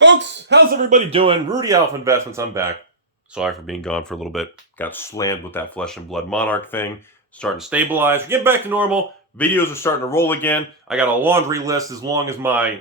Folks, how's everybody doing? Rudy Alpha Investments, I'm back. Sorry for being gone for a little bit. Got slammed with that Flesh and Blood Monarch thing. Starting to stabilize. We're getting back to normal. Videos are starting to roll again. I got a laundry list as long as my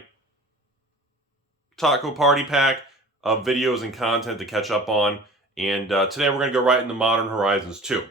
taco party pack of videos and content to catch up on. And today we're going to go right into Modern Horizons 2.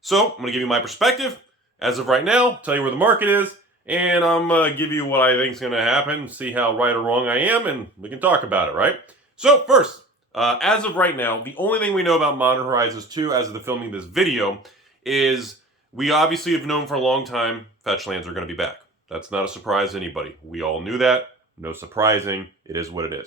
So, I'm going to give you my perspective as of right now, tell you where the market is, and I'm going to give you what I think is going to happen, see how right or wrong I am, and we can talk about it, right? So first, as of right now, the only thing we know about Modern Horizons 2 as of the filming of this video is we obviously have known for a long time fetch lands are going to be back. That's not a surprise to anybody. We all knew that. No surprising. It is what it is.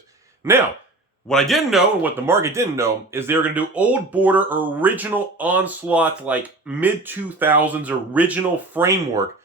Now, what I didn't know and what the market didn't know is they were going to do old border original onslaught, like mid-2000s original framework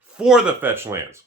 for the fetch lands.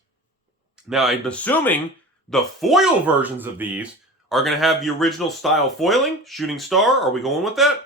Now, I'm assuming the foil versions of these are going to have the original style foiling. Shooting star, are we going with that?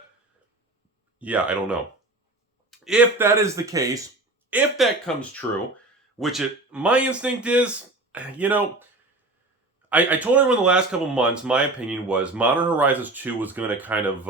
Yeah, I don't know. If that is the case, if that comes true, which my instinct is, you know, I told everyone the last couple months, my opinion was Modern Horizons 2 was going to kind of,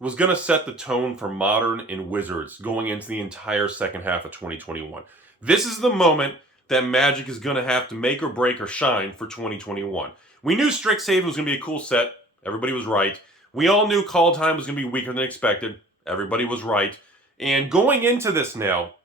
was going to set the tone for Modern and Wizards going into the entire second half of 2021. This is the moment that Magic is going to have to make or break or shine for 2021. We knew Strixhaven was going to be a cool set. Everybody was right. We all knew Kaldheim was going to be weaker than expected. Everybody was right. And going into this now,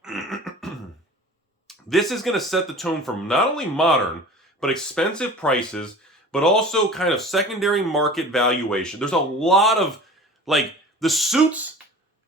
this is going to set the tone for not only Modern, but expensive prices, but also kind of secondary market valuation. There's a lot of, like, the suits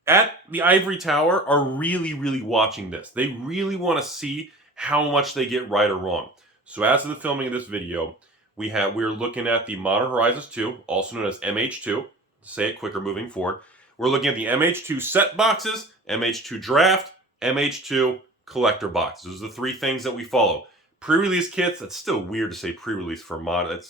at the Ivory Tower are really, really watching this. They really want to see how much they get right or wrong. So as of the filming of this video, we're looking at the Modern Horizons 2, also known as MH2, to say it quicker moving forward. We're looking at the MH2 set boxes, MH2 draft, MH2 collector boxes. Those are the three things that we follow. Pre-release kits, that's still weird to say pre-release for mod, that's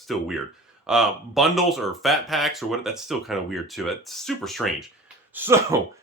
still weird. Bundles or fat packs or what, that's still kind of weird too. That's super strange. So,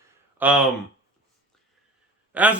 as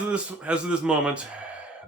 of this moment,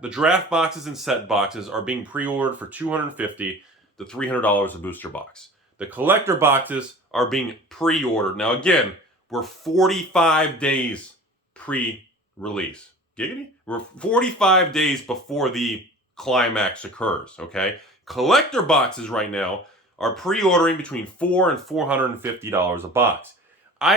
the draft boxes and set boxes are being pre-ordered for $250 to $300 a booster box. The collector boxes are being pre-ordered. Now again, we're 45 days pre-release. Giggity? We're 45 days before the climax occurs, okay? Collector boxes right now are pre-ordering between $400 and $450 a box. I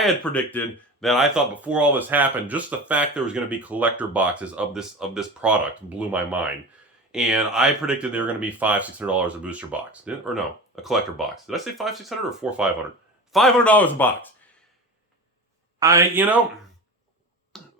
had predicted that I thought before all this happened, just the fact there was going to be collector boxes of this product blew my mind. And I predicted they were going to be $500-$600 a booster box. Or no, a collector box. Did I say $500-$600 or $400-$500? $500 a box.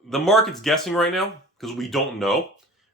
The market's guessing right now because we don't know.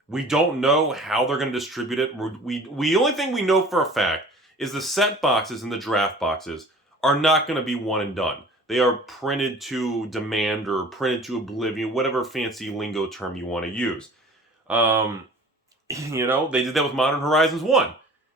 We don't know how they're going to distribute it. The only thing we know for a fact is the set boxes and the draft boxes are not going to be one and done. They are printed to demand or printed to oblivion, whatever fancy lingo term you want to use. They did that with Modern Horizons 1.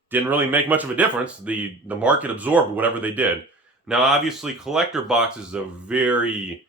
Didn't really make much of a difference. The market absorbed whatever they did. Now, obviously, collector boxes is a very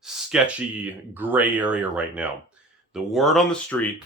sketchy gray area right now. The word on the street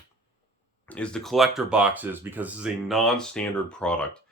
is the collector boxes, because this is a non-standard product.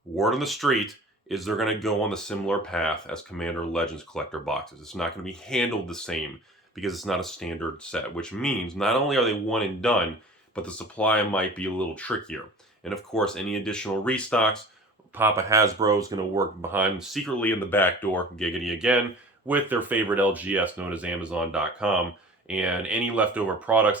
Word on the street is they're going to go on the similar path as Commander Legends collector boxes. It's not going to be handled the same because it's not a standard set, which means not only are they one and done, but the supply might be a little trickier. And of course, any additional restocks, Papa Hasbro is going to work behind secretly in the back door, giggity again, with their favorite LGS known as Amazon.com. And any leftover products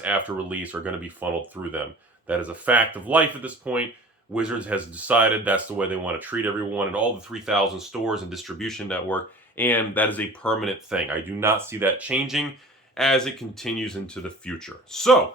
after release are going to be funneled through them. That is a fact of life at this point. Wizards has decided that's the way they want to treat everyone in all the 3,000 stores and distribution network, and that is a permanent thing. I do not see that changing as it continues into the future. So,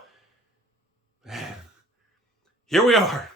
here we are.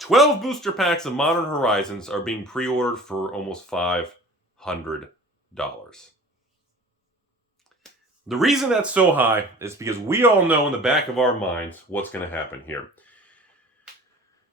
12 booster packs of Modern Horizons are being pre-ordered for almost $500. The reason that's so high is because we all know in the back of our minds what's going to happen here.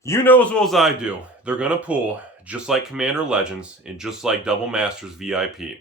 You know as well as I do, they're going to pull, just like Commander Legends and just like Double Masters VIP.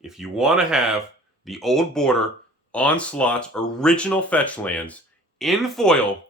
If you want to have the old border, Onslaught's original fetch lands in foil,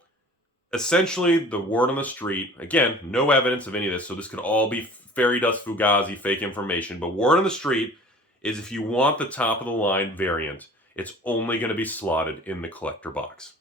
essentially the word on the street, again, no evidence of any of this, so this could all be fairy dust fugazi, fake information, but word on the street is if you want the top of the line variant, it's only going to be slotted in the collector box.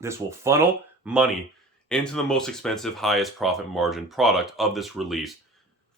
This will funnel money into the most expensive, highest profit margin product of this release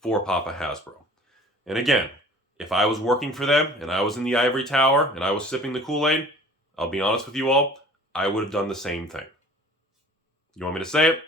for Papa Hasbro. And again, if I was working for them and I was in the ivory tower and I was sipping the Kool-Aid, I'll be honest with you all, I would have done the same thing. You want me to say it?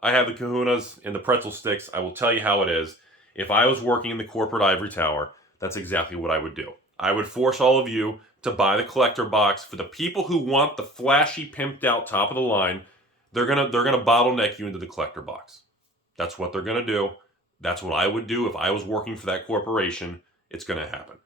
I have the kahunas and the pretzel sticks. I will tell you how it is. If I was working in the corporate ivory tower, that's exactly what I would do. I would force all of you to buy the collector box. For the people who want the flashy, pimped out top of the line, they're gonna bottleneck you into the collector box. That's what they're gonna do. That's what I would do if I was working for that corporation. It's gonna happen.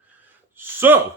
So,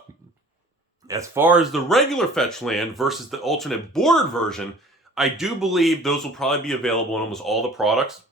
as far as the regular fetch land versus the alternate bordered version, I do believe those will probably be available in almost all the products.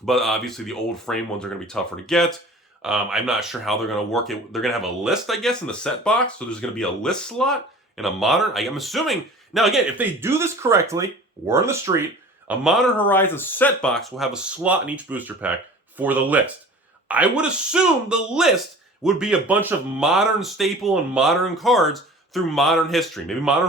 But obviously the old frame ones are going to be tougher to get. I'm not sure how they're going to work it. They're going to have a list, I guess, in the set box. So there's going to be a list slot in a modern. I'm assuming. Now, again, if they do this correctly, word on the street, a Modern Horizons set box will have a slot in each booster pack for the list. I would assume the list would be a bunch of modern staple and modern cards through modern history. Maybe Modern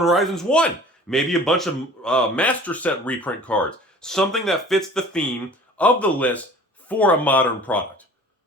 Horizons 1. Maybe a bunch of master set reprint cards. Something that fits the theme of the list for a modern product.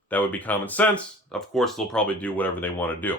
That would be common sense. Of course, they'll probably do whatever they want to do.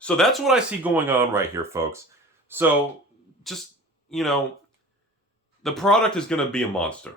So that's what I see going on right here, folks. So just, the product is going to be a monster.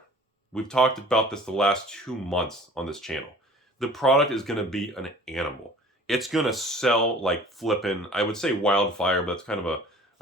We've talked about this the last 2 months on this channel. The product is going to be an animal. It's going to sell like flipping, I would say wildfire, but that's kind of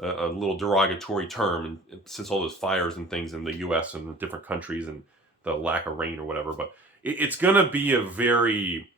a little derogatory term, and since all those fires and things in the U.S. and different countries and the lack of rain or whatever. But it's going to be a very,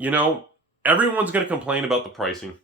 everyone's going to complain about the pricing.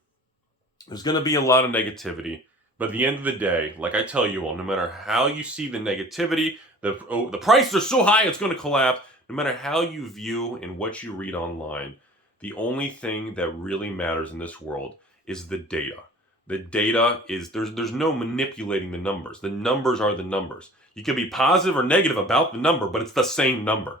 There's going to be a lot of negativity. But at the end of the day, like I tell you all, no matter how you see the negativity, the prices are so high it's going to collapse. No matter how you view and what you read online, the only thing that really matters in this world is the data. The data is, there's no manipulating the numbers. The numbers are the numbers. You can be positive or negative about the number, but it's the same number.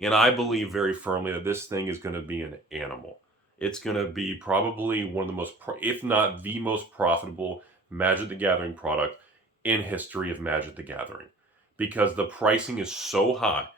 And I believe very firmly that this thing is going to be an animal. It's going to be probably one of the most, if not the most profitable Magic the Gathering product in history of Magic the Gathering. Because the pricing is so high.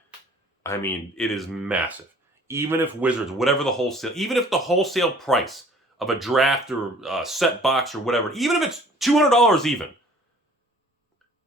I mean, it is massive. Even if Wizards, whatever the wholesale, even if the wholesale price of a draft or set box or whatever, even if it's $200 even,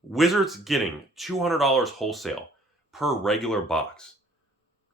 Wizards getting $200 wholesale per regular box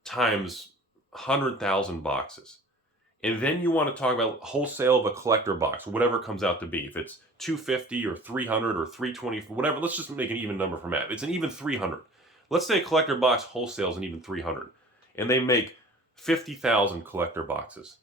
times 100,000 boxes. And then you want to talk about wholesale of a collector box, whatever it comes out to be. If it's 250 or 300 or 320, whatever, let's just make an even number for math. It's an even 300. Let's say a collector box wholesales an even 300. And they make 50,000 collector boxes.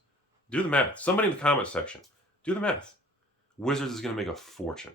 Do the math. Somebody in the comment section, do the math. Wizards is going to make a fortune.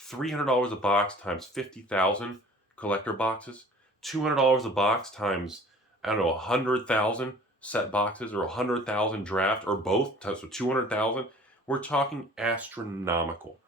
$300 a box times 50,000 collector boxes. $200 a box times, 100,000 set boxes or 100,000 draft or both, so 200,000. We're talking astronomical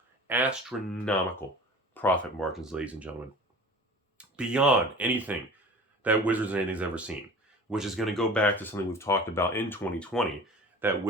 profit margins, ladies and gentlemen. Beyond anything that Wizards and anything's ever seen, which is going to go back to something we've talked about in 2020, that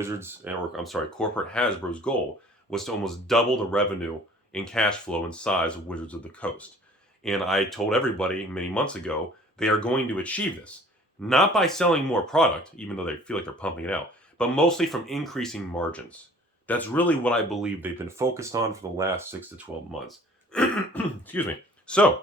corporate Hasbro's goal was to almost double the revenue and cash flow and size of Wizards of the Coast. And I told everybody many months ago, they are going to achieve this. Not by selling more product, even though they feel like they're pumping it out, but mostly from increasing margins. That's really what I believe they've been focused on for the last 6 to 12 months. Excuse me. So,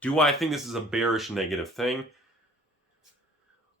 do I think this is a bearish negative thing?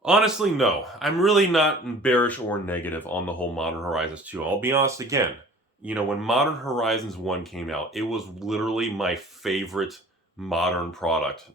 Honestly, no. I'm really not bearish or negative on the whole Modern Horizons 2. I'll be honest again. When Modern Horizons 1 came out, it was literally my favorite modern product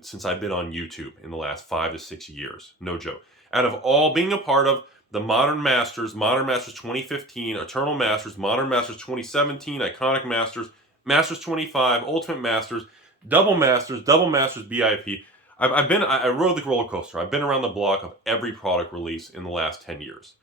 since I've been on YouTube in the last 5 to 6 years. No joke. Out of all being a part of the Modern Masters 2015, Eternal Masters, Modern Masters 2017, Iconic Masters, Masters 25, Ultimate Masters, Double Masters BIP. I rode the roller coaster. I've been around the block of every product release in the last 10 years.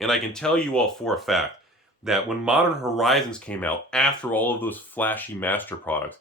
And I can tell you all for a fact that when Modern Horizons came out, after all of those flashy master products,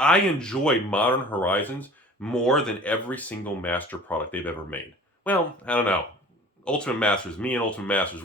I enjoy Modern Horizons more than every single Master product they've ever made. Well, I don't know. Ultimate Masters, me and Ultimate Masters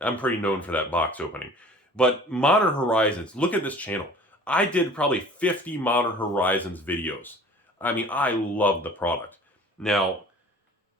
I'm pretty known for that box opening. But Modern Horizons, look at this channel. I did probably 50 Modern Horizons videos. I mean, I love the product. Now,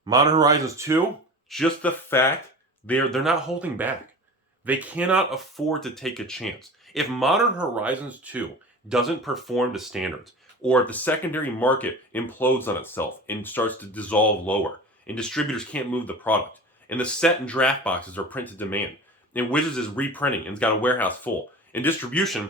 Modern Horizons 2, just the fact they're not holding back. They cannot afford to take a chance. If Modern Horizons 2 doesn't perform to standards, or if the secondary market implodes on itself and starts to dissolve lower, and distributors can't move the product, and the set and draft boxes are print to demand, and Wizards is reprinting and has got a warehouse full, and distribution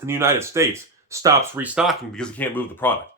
in the United States stops restocking because it can't move the product.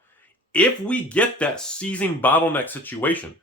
If we get that seizing bottleneck situation,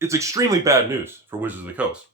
it's extremely bad news for Wizards of the Coast.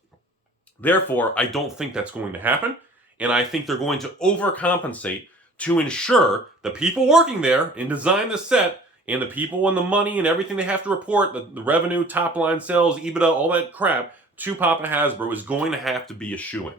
Therefore, I don't think that's going to happen, and I think they're going to overcompensate to ensure the people working there and design the set and the people and the money and everything they have to report, the revenue, top line sales, EBITDA, all that crap, to Papa Hasbro is going to have to be a shoo-in.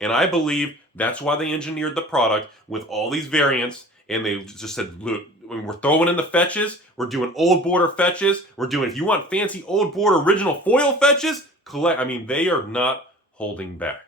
And I believe that's why they engineered the product with all these variants, and they just said, look, when we're throwing in the fetches, we're doing old border fetches, we're doing, if you want fancy old border original foil fetches, collect. I mean, they are not holding back.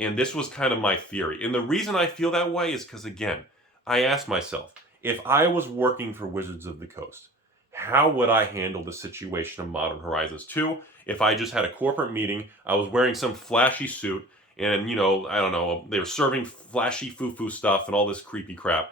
And this was kind of my theory. And the reason I feel that way is because, again, I asked myself, if I was working for Wizards of the Coast, how would I handle the situation of Modern Horizons 2 if I just had a corporate meeting, I was wearing some flashy suit, and, you know, I don't know, they were serving flashy foo-foo stuff and all this creepy crap,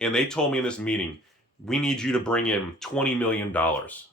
and they told me in this meeting, we need you to bring in $20 million,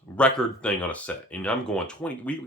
record thing on a set. And I'm going,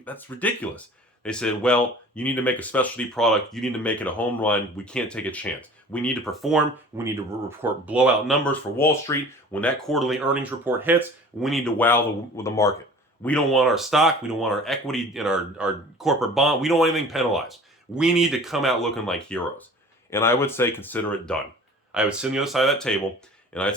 that's ridiculous. They said, well, you need to make a specialty product, you need to make it a home run, we can't take a chance. We need to perform, we need to report blowout numbers for Wall Street. When that quarterly earnings report hits, we need to wow the market. We don't want our stock, we don't want our equity in our corporate bond, we don't want anything penalized. We need to come out looking like heroes. And I would say, consider it done. I would sit on the other side of that table, and I'd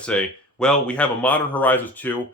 say, well, we have a Modern Horizons 2,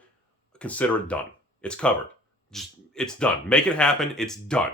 consider it done. It's covered. It's done. Make it happen, it's done.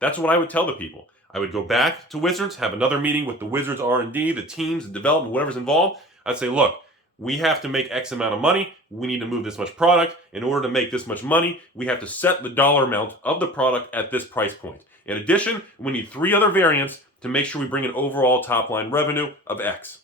That's what I would tell the people. I would go back to Wizards, have another meeting with the Wizards R&D, the teams, the development, whatever's involved. I'd say, look, we have to make X amount of money. We need to move this much product. In order to make this much money, we have to set the dollar amount of the product at this price point. In addition, we need 3 other variants to make sure we bring an overall top-line revenue of X.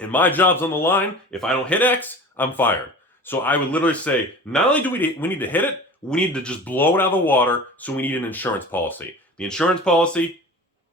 And my job's on the line. If I don't hit X, I'm fired. So I would literally say, not only do we need to hit it, we need to just blow it out of the water, so we need an insurance policy. The insurance policy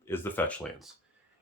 is the fetch lands.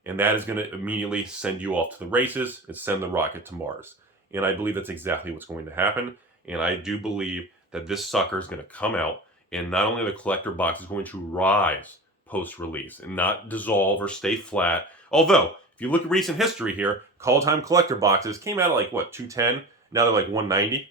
And that is going to immediately send you off to the races and send the rocket to Mars. And I believe that's exactly what's going to happen. And I do believe that this sucker is going to come out, and not only the collector box is going to rise post-release and not dissolve or stay flat. Although, if you look at recent history here, Kaldheim collector boxes came out at like, what, 210? Now they're like 190?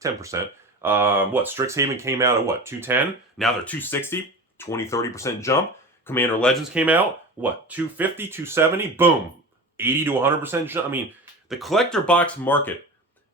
10%. Strixhaven came out at what, 210? Now they're 260, 20-30% jump. Commander Legends came out, what, 250, 270? Boom, 80 to 100% jump. I mean, the collector box market,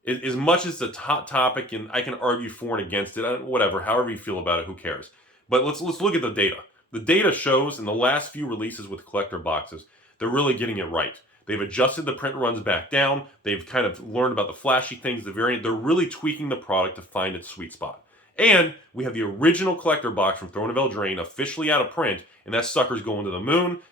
as much as it's a hot topic, and I can argue for and against it, whatever, however you feel about it, who cares? But let's look at the data. The data shows in the last few releases with collector boxes, they're really getting it right. They've adjusted the print runs back down. They've kind of learned about the flashy things, the variant. They're really tweaking the product to find its sweet spot. And we have the original collector box from Throne of Eldraine officially out of print, and that sucker's going to the moon,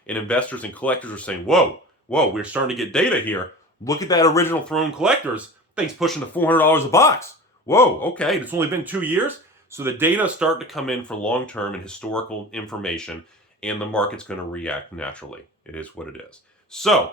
and investors and collectors are saying, whoa, we're starting to get data here. Look at that original Throne collectors. Thing's pushing to $400 a box. Whoa, okay, it's only been 2 years. So the data start to come in for long-term and historical information, and the market's going to react naturally. It is what it is. So,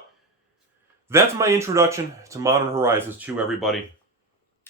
that's my introduction to Modern Horizons 2, everybody.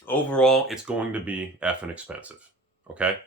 Overall, it's going to be effing expensive, okay?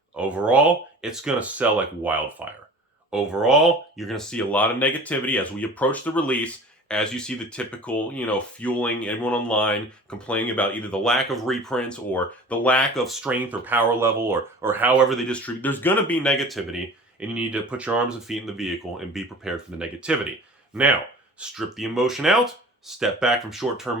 Overall, it's going to sell like wildfire. Overall, you're going to see a lot of negativity as we approach the release, as you see the typical, fueling everyone online, complaining about either the lack of reprints or the lack of strength or power level or however they distribute. There's going to be negativity, and you need to put your arms and feet in the vehicle and be prepared for the negativity. Now, strip the emotion out, step back from short-term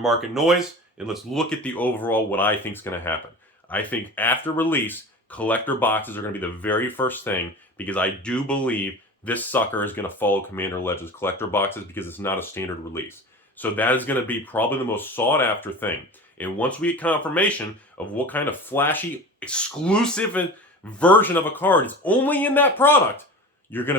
market noise, and let's look at the overall what I think is going to happen. I think after release, collector boxes are going to be the very first thing, because I do believe this sucker is going to follow Commander Legends collector boxes because it's not a standard release. So that is going to be probably the most sought after thing. And once we get confirmation of what kind of flashy, exclusive version of a card is only in that product, you're going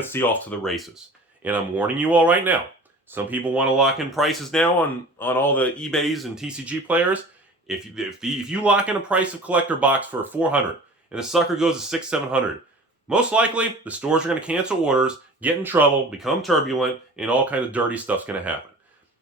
to see off to the races. And I'm warning you all right now. Some people want to lock in prices now on all the eBays and TCG players. If you lock in a price of collector box for $400 and the sucker goes to $600, $700, most likely the stores are going to cancel orders, get in trouble, become turbulent, and all kinds of dirty stuff's going to happen.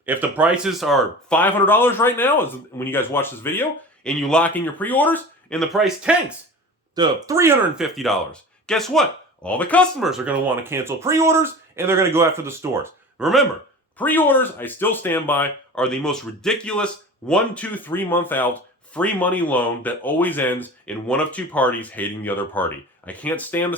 If the prices are $500 right now, as when you guys watch this video, and you lock in your pre-orders, and the price tanks to $350, guess what? All the customers are going to want to cancel pre-orders, and they're going to go after the stores. Remember, pre-orders, I still stand by, are the most ridiculous 1, 2, 3 month out free money loan that always ends in one of two parties hating the other party. I can't stand the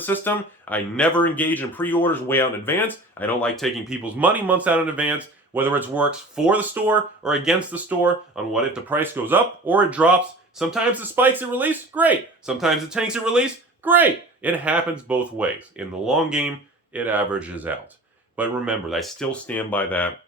system. I never engage in pre-orders way out in advance. I don't like taking people's money months out in advance, whether it works for the store or against the store on what if the price goes up or it drops. Sometimes it spikes at release, great. Sometimes it tanks at release, great. It happens both ways. In the long game, it averages out. But remember, I still stand by that.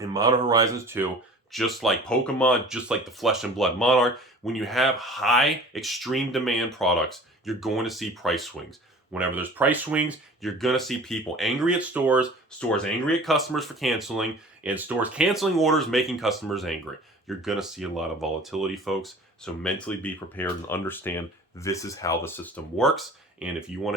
In Modern Horizons 2, just like Pokemon, just like the Flesh and Blood Monarch, when you have high, extreme demand products, you're going to see price swings. Whenever there's price swings, you're going to see people angry at stores, stores angry at customers for canceling, and stores canceling orders, making customers angry. You're going to see a lot of volatility, folks. So mentally be prepared and understand this is how the system works. And if you want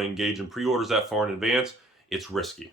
to engage in pre-orders that far in advance, it's risky.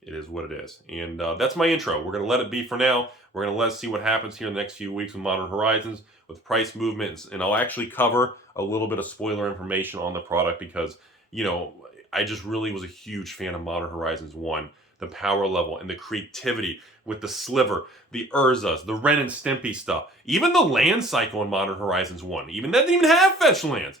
It is what it is. And that's my intro. We're going to let it be for now. We're going to let's see what happens here in the next few weeks with Modern Horizons, with price movements. And I'll actually cover a little bit of spoiler information on the product because, you know, I just really was a huge fan of Modern Horizons 1. The power level and the creativity with the Sliver, the Urzas, the Ren and Stimpy stuff. Even the land cycle in Modern Horizons 1. Even that didn't even have fetch lands.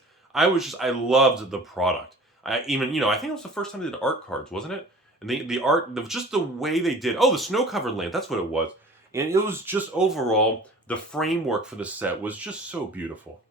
I loved the product. I think it was the first time they did art cards, wasn't it? And the art, just the way they did. Oh, the snow-covered land, that's what it was. And it was just overall, the framework for the set was just so beautiful.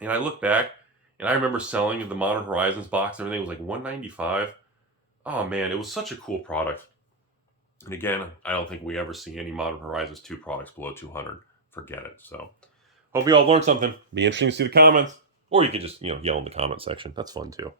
And I look back, and I remember selling the Modern Horizons box, and everything was like $195. Oh man, it was such a cool product. And again, I don't think we ever see any Modern Horizons 2 products below $200. Forget it. So, hope you all learned something. Be interesting to see the comments. Or you could just, yell in the comment section. That's fun too.